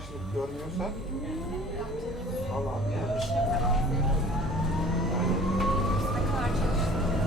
karşılık görmüyorsak Allah yani. Ne kadar çalıştığımız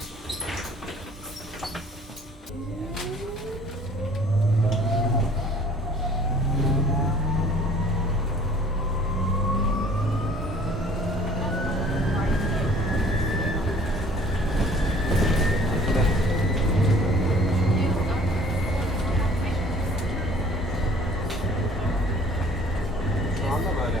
Şu anda böyle.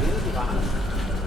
Dedi ki bana,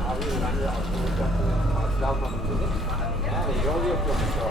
abi ben de aklımlık yaptım, tatil almadım dedi. Yani yol yapıyormuş o.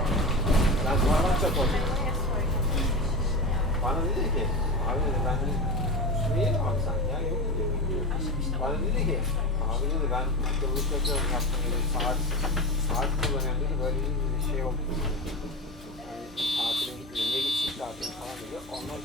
Ben Arapça koydum. Bana dedi ki, abi dedi ben de Sümeyye mi abi sanki ya yok dedi. Bana dedi ki, abi dedi ben akıllık yapıyorum yaptım dedi, saat kullanıyorum dedi, böyle bir şey oldu dedi. Yani tatile gitmiyor, niye gitsin tatil falan dedi. Ondan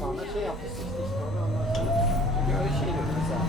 sonra şey yaptı, sıçtı işte onu ondan sonra. Çünkü öyle şey diyor mesela,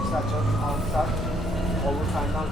2 saat çalışıp 6 saat overtime'dan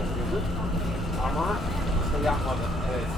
yapıyordu. Ama işte yapmadı, evet.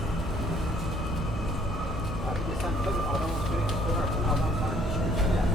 Abi de sen tabii adama sürekli sorarsan adam sana iş güzel yani.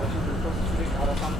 Acı glukoz sürekli arasan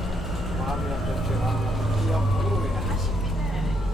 mavi yapacak bir şey var mı? Bir yap olur mu yani?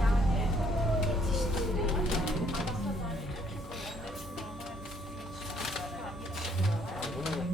Yani bu ne?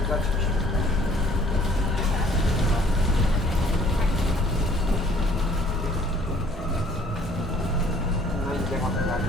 Güzel çıkmış. Bundan yiyecek hakikaten.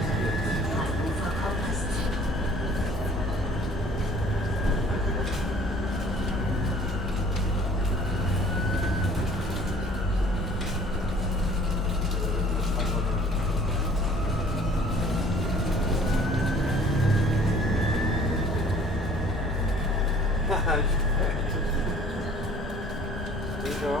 Neydi o?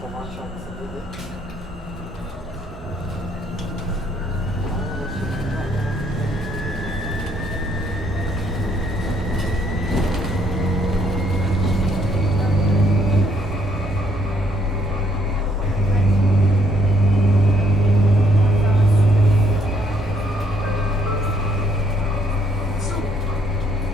Çoban şarkısı dedi.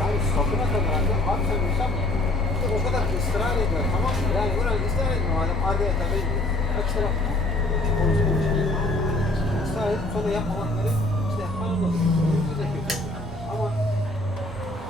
Yani sapına kadar abi sen insan o kadar ısrar ediyor tamam mı? Yani ulan ısrar etmiyor madem arkaya tabi bak işte bak ısrar edip sonra yapmamakları işte hanımla önümüzü de kötü ama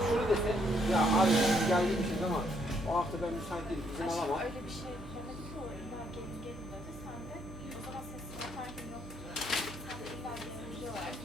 şunu dese ya abi biz gelmişiz ama o hafta ben müsait değilim izin alamam. Öyle bir şey demedi ki o illa gelin gelin dedi. Sen de o zaman sesin yaparken yoktu. Sen de illa gezinci olarak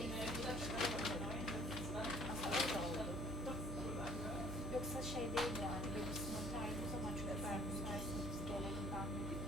yoksa şey değil yani benim sınıftaydı o zaman çocuklar müsaitsiniz biz gelelim denmedik.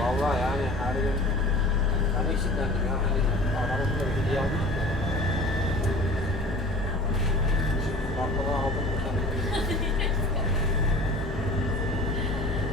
Vallahi yani her gün ben eksiklendim ya. Hani arabamda bir hediye aldım. Baklava aldım mı kendime?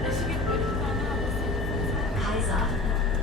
Eşi gibi böyle bir tane ablasıyla Kaiser,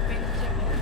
benim cebime.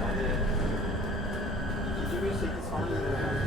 Yani 2008 falan yedi herhalde.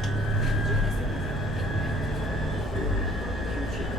2-3 yedi.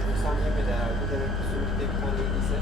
Çünkü sen yemedi herhalde. Demek ki Sümük'te bir tane yediyse.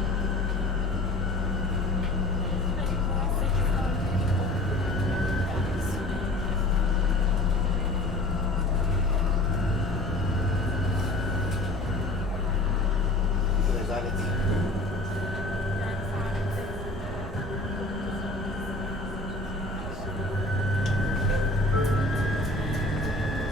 Rezalet.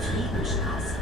Friedenstraße,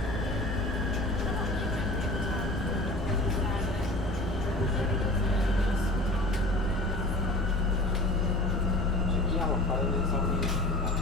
İyi ama paranın hesabını yapıyorlar.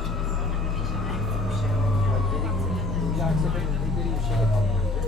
Bir dahaki sefer dedikleri bir şey yapalım bence.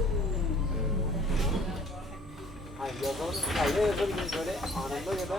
Hayır yazalım. Ya yazabiliriz böyle anında ya da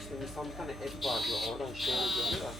işte insan bir tane et var diyor. Oradan şey oluyor da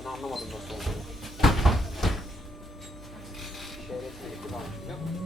onu anlamadım nasıl olduğunu. Şehretin eti varmış biliyor musun?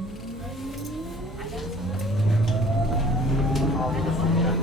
Ağzını sürüyen.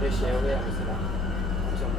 Bir de şey oluyor ya mesela. Hocam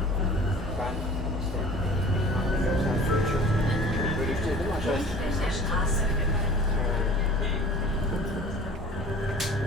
ben işte sen su içiyorsun. Böyle içeceğiz değil mi aşağıya? der Straße,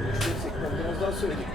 Böyle içeceksek ben biraz daha söyledik.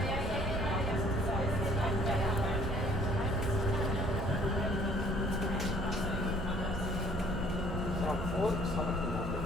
Tamam o salak bir muhabbet.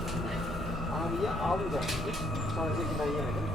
Abi ya almayacaksınız. Sonra diyecek ki ben yemedim.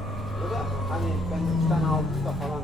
Ya da hani ben 2 tane aldım da falan.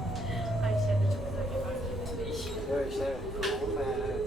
Ayşe de çok güzel yapar. Değişik. Evet işte evet. Bunu da yani evet.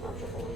Tamam çok olur.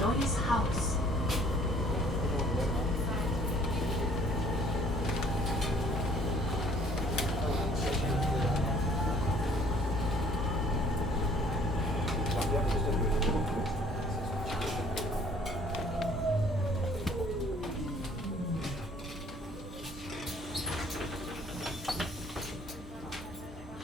neues Haus,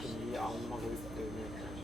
Şimdi alnıma koyup dövme yapacağım.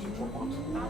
Şimdi çok mantıklı.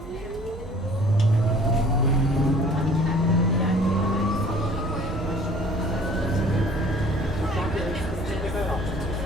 Şu an bir ekstra ne kadar almışsınız?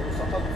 Bunu satalım.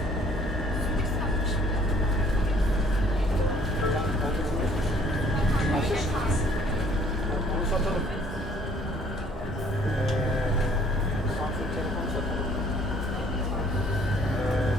Ben de bunu neue Straße, onu satalım. Samsung telefon satalım.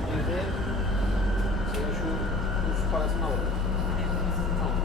Bir de senin şu su parasını alalım. Tamam.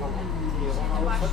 Tamam. İyi, onu alırsak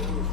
olur.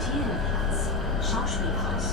Thielenplatz, Schauspielhaus,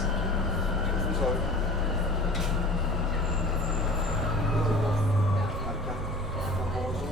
Güzel. Erken boğazım.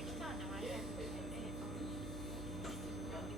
İki tane var.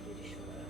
Giriş oluyor.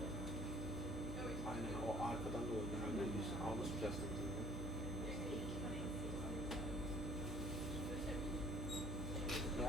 Aynen o arkadan da oldu. Önden alması plastik.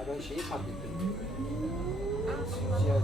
ben şeyi fark ettim. Cihaz.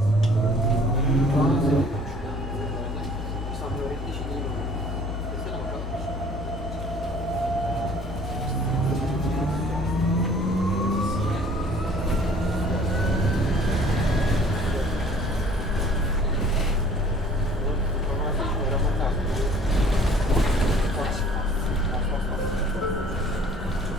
Kulağını seviyormuş. İnsan bir öğrettiği şey değil mi? Desene bakalım.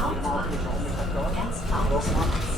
Hauptbahnhof. Ganz Bahnhofshaus.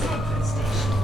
Central Station.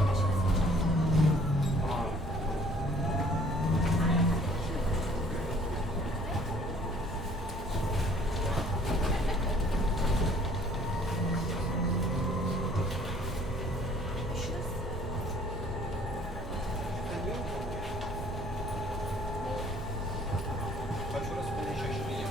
Bak şurası beni şaşırıyor.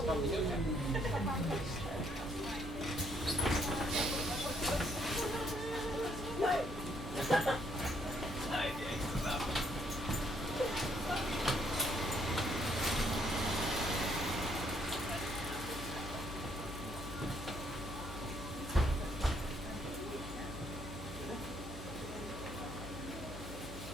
Oradan biliyor musun? Hauptbahnhof.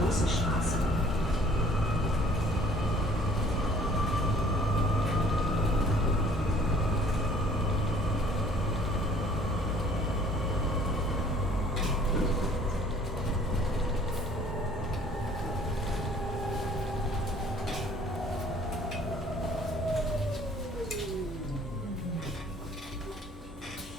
Rosenstraße.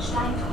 Steintor.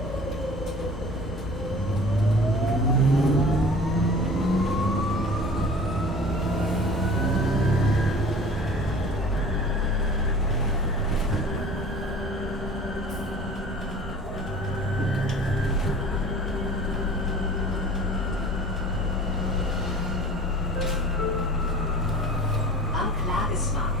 Am Klagesmarkt.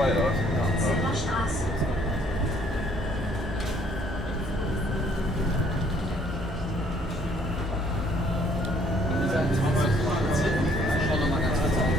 2 oder was? Silberstraße.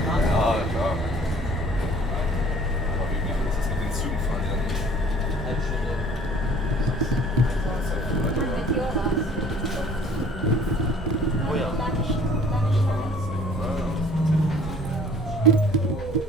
Ja, klar. Aber wie ist das mit den Zügen fahren? Die dann nicht? Oh ja.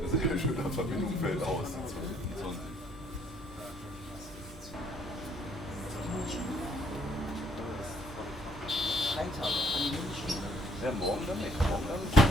Das ist ja schön, die Verbindung fällt aus. Ja, morgen dann nicht. Morgen dann ist es ja.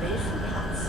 Wilsonplatz.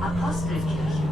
Apostelkirche.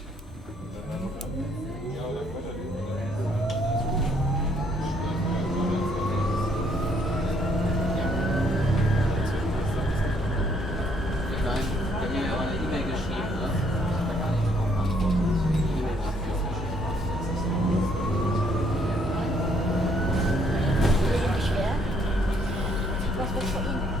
Was willst du von ihm?